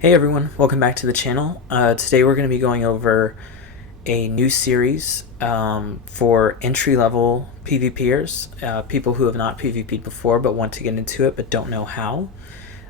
Hey everyone, welcome back to the channel. Today we're going to be going over a new series for entry-level PvPers, people who have not PvP'd before but want to get into it but don't know how.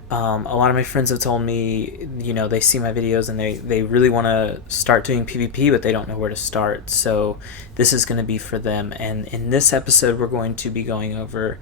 A lot of my friends have told me, they see my videos and they really want to start doing PvP but they don't know where to start, so this is going to be for them. And in this episode we're going to be going over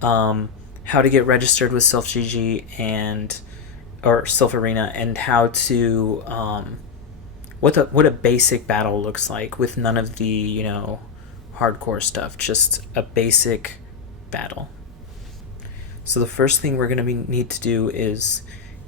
how to get registered with SilphGG or Silph Arena, and how to what a basic battle looks like with none of the hardcore stuff, just a basic battle. So the first thing we're going to need to do is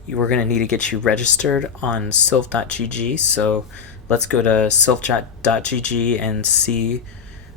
we're going to need to get you registered on silph.gg. So let's go to silph.gg and see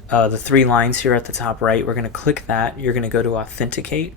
the three lines here at the top right. We're going to click that. You're going to go to authenticate.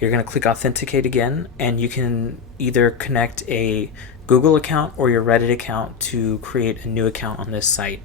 You're going to click authenticate again, and you can either connect a Google account or your Reddit account to create a new account on this site.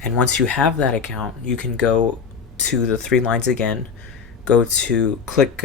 And once you have that account, you can go to the three lines again, go to click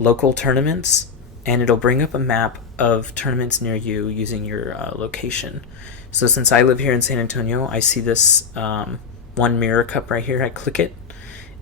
local tournaments, and it'll bring up a map of tournaments near you using your location. So since I live here in San Antonio, I see this one mirror cup right here. I click it,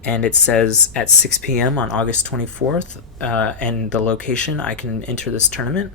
and it says at 6 p.m. on August 24th, and the location. I can enter this tournament,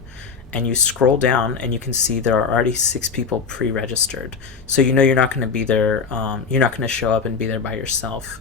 and you scroll down and you can see there are already 6 people pre-registered. So you're not going to be there, you're not going to show up and be there by yourself.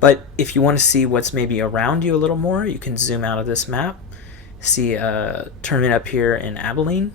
But if you want to see what's maybe around you a little more, you can zoom out of this map, see a tournament up here in Abilene,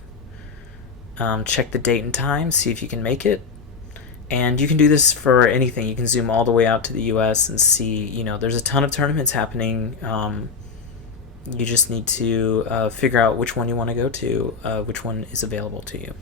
check the date and time, see if you can make it. And you can do this for anything. You can zoom all the way out to the US and see, there's a ton of tournaments happening. You just need to figure out which one you want to go to, which one is available to you.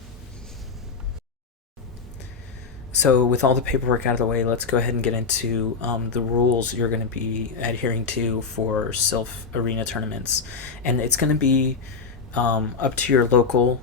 So with all the paperwork out of the way, let's go ahead and get into the rules you're going to be adhering to for Silph Arena tournaments. And it's going to be up to your local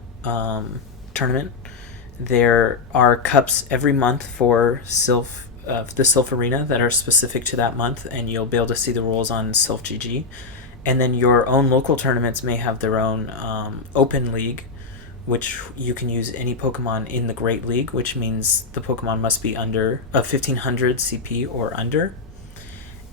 tournament. There are cups every month for the Silph Arena that are specific to that month, and you'll be able to see the rules on SilphGG. And then your own local tournaments may have their own open league, which you can use any Pokemon in the Great League, which means the Pokemon must be under 1500 CP or under.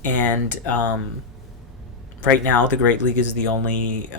And right now, the Great League is the only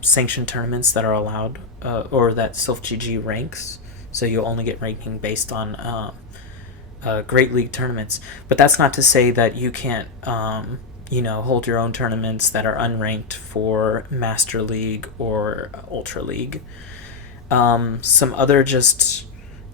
sanctioned tournaments that are allowed, or that SilphGG ranks. So you'll only get ranking based on Great League tournaments. But that's not to say that you can't, hold your own tournaments that are unranked for Master League or Ultra League. Some other just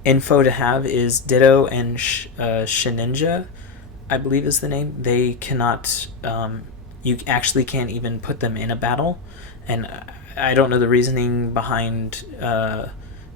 info to have is Ditto and Shininja, I believe is the name. They cannot, you actually can't even put them in a battle. And I don't know the reasoning behind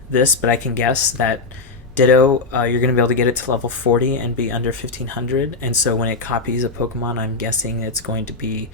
this, but I can guess that Ditto, you're going to be able to get it to level 40 and be under 1500, and so when it copies a Pokemon, I'm guessing it's going to be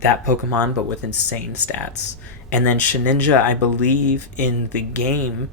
that Pokemon but with insane stats. And then Shininja, I believe in the game,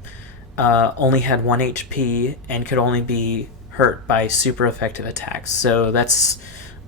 only had 1 HP and could only be hurt by super effective attacks, so that's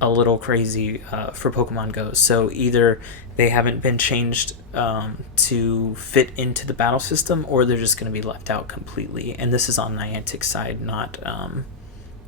a little crazy for Pokemon Go. So either they haven't been changed to fit into the battle system, or they're just going to be left out completely. And this is on Niantic's side, not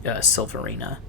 Silph Arena.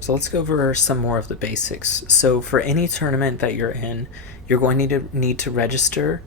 So let's go over some more of the basics. So for any tournament that you're in, you're going to need to register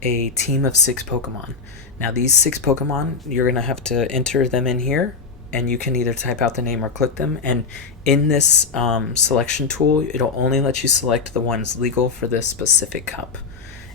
a team of 6 Pokemon. Now these 6 Pokemon, you're going to have to enter them in here, and you can either type out the name or click them. And in this selection tool, it'll only let you select the ones legal for this specific cup.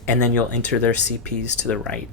And then you'll enter their CPs to the right.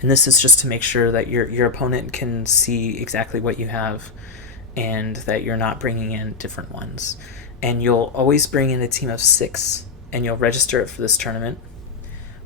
And this is just to make sure that your opponent can see exactly what you have and that you're not bringing in different ones. And you'll always bring in a team of 6, and you'll register it for this tournament.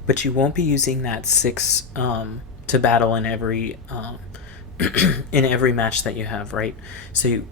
But you won't be using that 6 to battle in every in every match that you have, right? So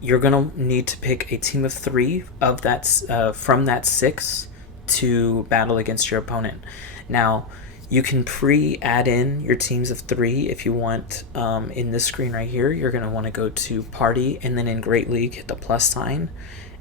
you're gonna need to pick a team of 3 of that from that 6 to battle against your opponent. Now you can pre-add in your teams of 3 if you want. In this screen right here, you're gonna want to go to Party, and then in Great League hit the plus sign,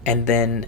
and then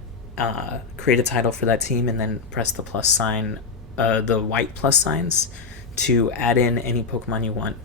create a title for that team, and then press the plus sign, the white plus signs, to add in any Pokemon you want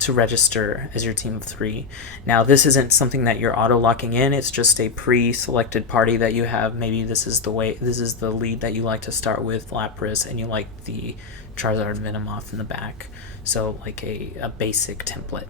to register as your team of 3. Now, this isn't something that you're auto-locking in, it's just a pre-selected party that you have. Maybe this is the lead that you like to start with, Lapras, and you like the Charizard Venomoth in the back. So like a basic template.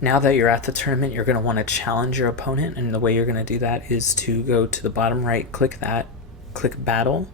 Now that you're at the tournament, you're going to want to challenge your opponent, and the way you're going to do that is to go to the bottom right, click Battle,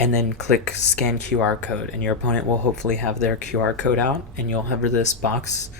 and then click Scan QR Code, and your opponent will hopefully have their QR code out, and you'll hover this box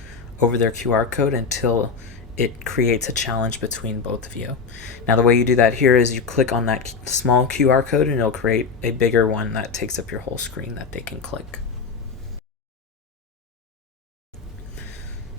over their QR code until it creates a challenge between both of you. Now, the way you do that here is you click on that small QR code, and it'll create a bigger one that takes up your whole screen that they can click.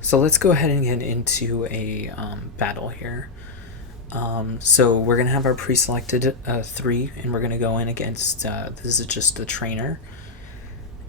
So let's go ahead and get into a battle here. So we're going to have our pre-selected 3, and we're going to go in against, this is just the trainer.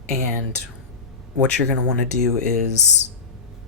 And what you're going to want to do is,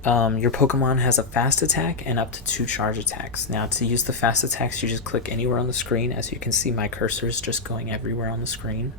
your Pokemon has a fast attack and up to 2 charge attacks. Now, to use the fast attacks, you just click anywhere on the screen. As you can see, my cursor is just going everywhere on the screen,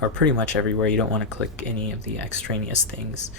or pretty much everywhere. You don't want to click any of the extraneous things.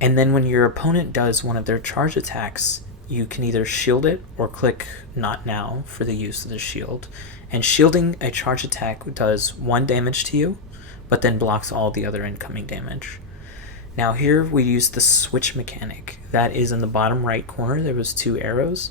And then when your opponent does one of their charge attacks, you can either shield it or click Not Now for the use of the shield. And shielding a charge attack does 1 damage to you, but then blocks all the other incoming damage. Now here we use the switch mechanic. That is in the bottom right corner. There was 2 arrows,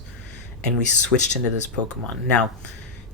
and we switched into this Pokemon. Now,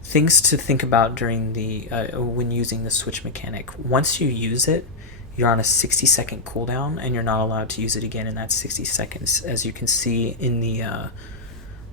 things to think about during the when using the switch mechanic. Once you use it, you're on a 60-second cooldown, and you're not allowed to use it again in that 60 seconds. As you can see in the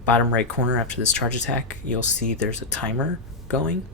bottom right corner after this charge attack, you'll see there's a timer going,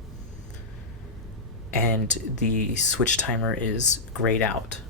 and the switch timer is grayed out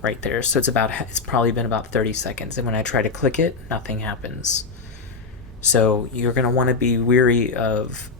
right there. So it's probably been about 30 seconds, and when I try to click it, nothing happens. So you're going to want to be wary of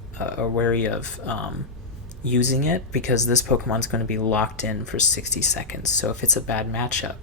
using it, because this Pokemon's going to be locked in for 60 seconds. So if it's a bad matchup,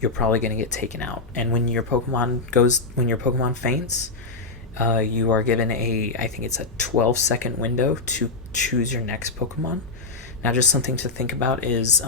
you're probably going to get taken out. And when your Pokemon faints, you are given I think it's a 12-second window to choose your next Pokemon. Now, just something to think about is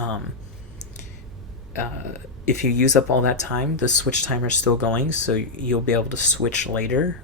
if you use up all that time, the switch timer is still going, so you'll be able to switch later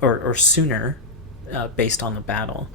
or sooner based on the battle.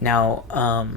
Now,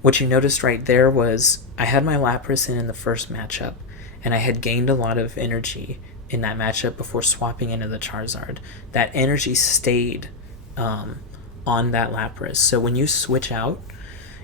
what you noticed right there was I had my Lapras in the first matchup, and I had gained a lot of energy in that matchup before swapping into the Charizard. That energy stayed on that Lapras. So when you switch out,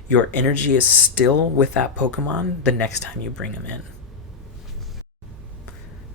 your energy is still with that Pokemon the next time you bring him in.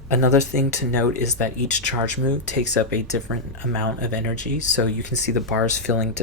Another thing to note is that each charge move takes up a different amount of energy, so you can see the bars filling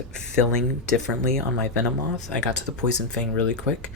differently on my Venomoth. I got to the Poison Fang really quick.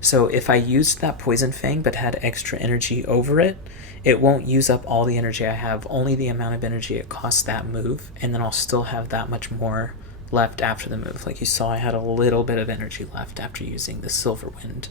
So if I used that Poison Fang but had extra energy over it, it won't use up all the energy I have, only the amount of energy it costs that move, and then I'll still have that much more left after the move. Like you saw, I had a little bit of energy left after using the Silver Wind.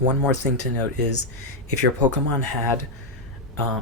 One more thing to note is if your Pokemon had,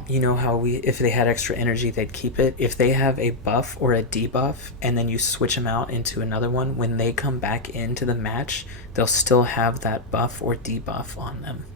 you know how if they had extra energy, they'd keep it. If they have a buff or a debuff, and then you switch them out into another one, when they come back into the match, they'll still have that buff or debuff on them.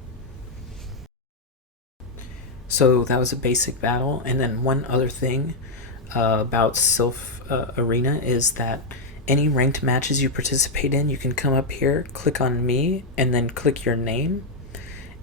So that was a basic battle. And then one other thing about Sylph Arena is that any ranked matches you participate in, you can come up here, click on me, and then click your name,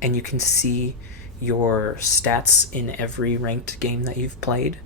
and you can see your stats in every ranked game that you've played,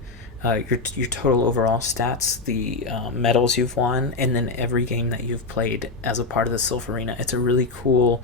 your total overall stats, the medals you've won, and then every game that you've played as a part of the Sylph Arena. It's a really cool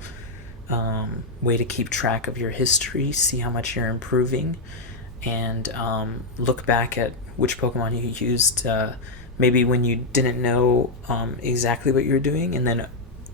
way to keep track of your history, see how much you're improving, and look back at which Pokemon you used maybe when you didn't know exactly what you were doing, and then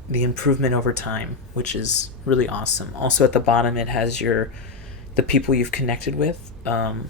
the improvement over time, which is really awesome. Also at the bottom, it has the people you've connected with all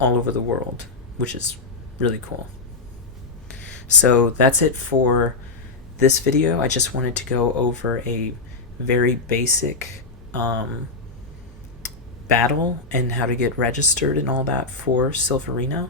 over the world, which is really cool. So that's it for this video. I just wanted to go over a very basic battle and how to get registered and all that for Sylph Arena.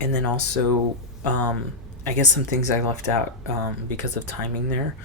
And then also, I guess some things I left out because of timing there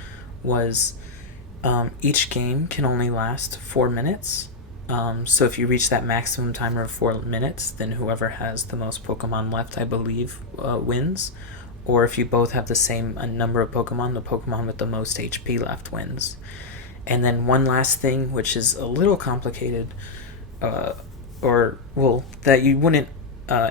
was each game can only last 4 minutes. So if you reach that maximum timer of 4 minutes, then whoever has the most Pokemon left, I believe, wins. Or if you both have the same number of Pokemon, the Pokemon with the most HP left wins. And then one last thing, which is a little complicated, that you wouldn't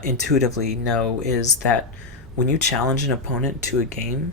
intuitively know, is that when you challenge an opponent to a game,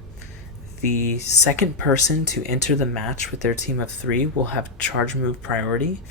the second person to enter the match with their team of 3 will have charge move priority.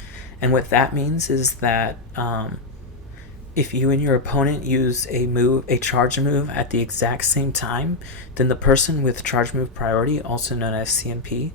And what that means is that if you and your opponent use a charge move at the exact same time, then the person with charge move priority, also known as CMP,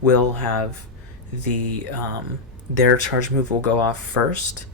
will have their charge move will go off first,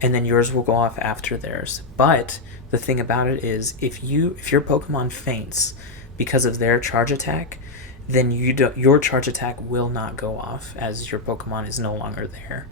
and then yours will go off after theirs. But the thing about it is, if your Pokemon faints because of their charge attack, then your charge attack will not go off, as your Pokemon is no longer there.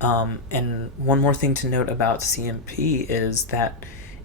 And one more thing to note about CMP is that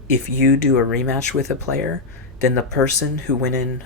if you do a rematch with a player, then the person who went in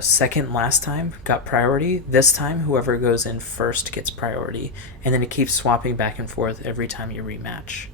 second last time got priority. This time, whoever goes in first gets priority, and then it keeps swapping back and forth every time you rematch.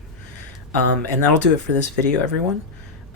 And that'll do it for this video, everyone.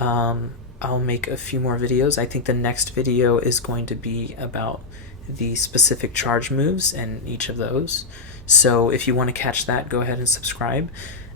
I'll make a few more videos. I think the next video is going to be about the specific charge moves and each of those. So if you want to catch that, go ahead and subscribe.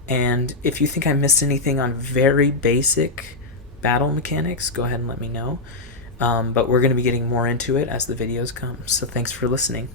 And if you think I missed anything on very basic battle mechanics, go ahead and let me know. But we're going to be getting more into it as the videos come. So thanks for listening.